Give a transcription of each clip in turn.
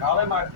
Kale maakt.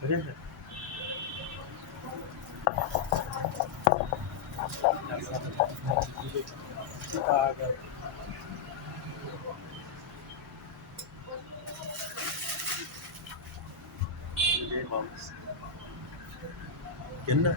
Söyle. Tikka. என்ன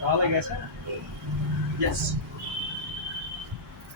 Kale कैसा? Yes.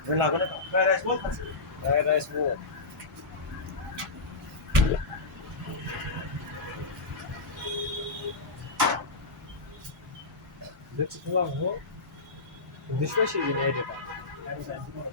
मैं लागो ना फ्राइड राइस बहुत खाते हैं. Fried rice वो. Dit is te lang hoor. De dishwasher in eten dan. En zijn ze nog.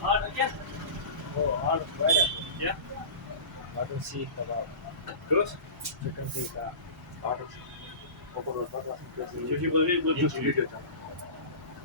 Hard again. Oh, hard fried. Yeah. Mutton seekh kebab. Terus? Chicken tikka. Hard. Pokok roll bak langsung. Jadi boleh buat video.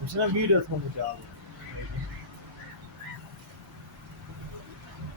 Misalnya video tuh mau jawab.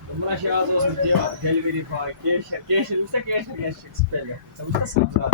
Bunlar şey az olsun diyor. Delivery boy, cashier. Cashier usta cashier spell. Sen usta samsa.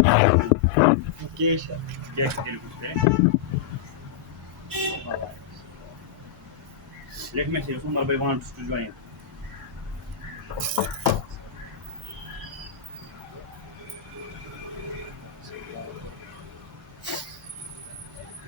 Cashier. Cashier delivery boy. Let me see if somebody wants to join.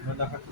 Manda pra tu.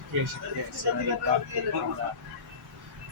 Şike, senelika, kala,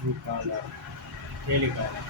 jukala, helikala.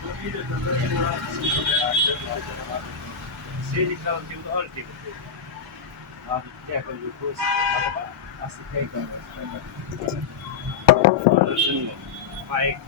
Senelika untuk ulti. Abi क्या कर लो कुछ apa asli kayak gitu.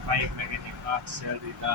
Five mechanic axle da.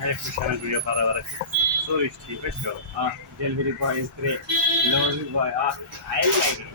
Electrical video para var. So işte başka. Delivery boy is great. Delivery boy I like it.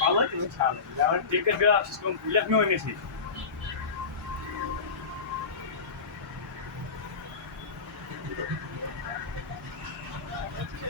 Power to challenge. Now take a graph is complete. Let me know this.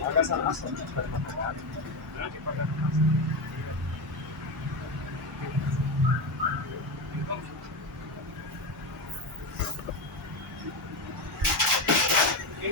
Agak salah asal permakanan. Nanti pakai asal.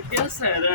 कैसा है रे?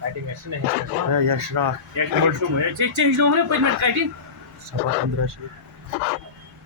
Cutting machine है. Yaşra. Yaşra mı? Çek hiç numara payment cutting. Sabah 1500.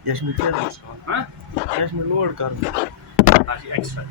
Yaş mı kiya? Ha? Yaş mı load कर. Taşı extra.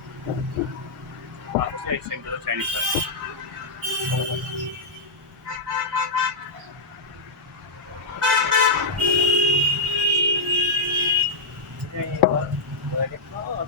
Taşı extra into the Chinese side.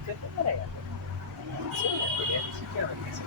¿Qué te parece? Sí, sí quiero eso.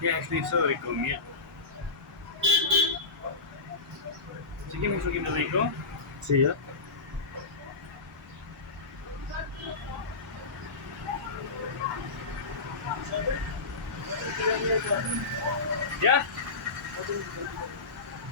Ja, ich nicht so Rico, mir. Sie geben so geben Rico? Sì, Ja?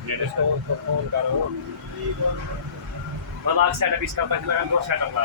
Ja, das ist मला setup इसका पहले दो setup ला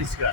इसका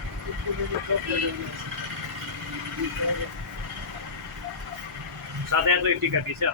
साथ है तो 80 का piece है